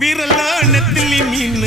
விரலோ நெத்திலி மீன்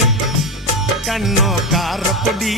கண்ணோ காரப்பொடி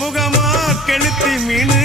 முகமோ கெளுத்தி மீன்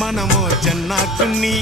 மனமோ சென்னா குன்னி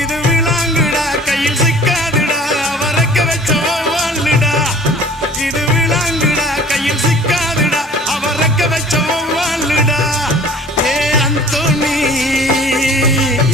இது விளாங்குடா கையில் சிக்காதுடா அவரக்க வச்ச வாழ்டா இது விளாங்குடா கையில் சிக்காதுடா அவரக்க வச்ச வாழ்டா ஏ அந்தோனி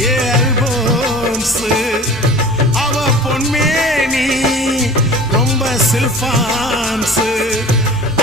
ஏ அல்போன்ஸ் அவ பொன்மேனி ரொம்ப சில்பான்ஸ்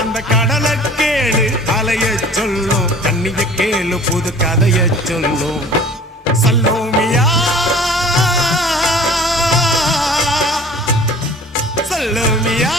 அந்த கடலை கேளு அலைய சொல்லும் கண்ணிய கேளு புது கதைய சொல்லும் சல்லோமியா சல்லோமியா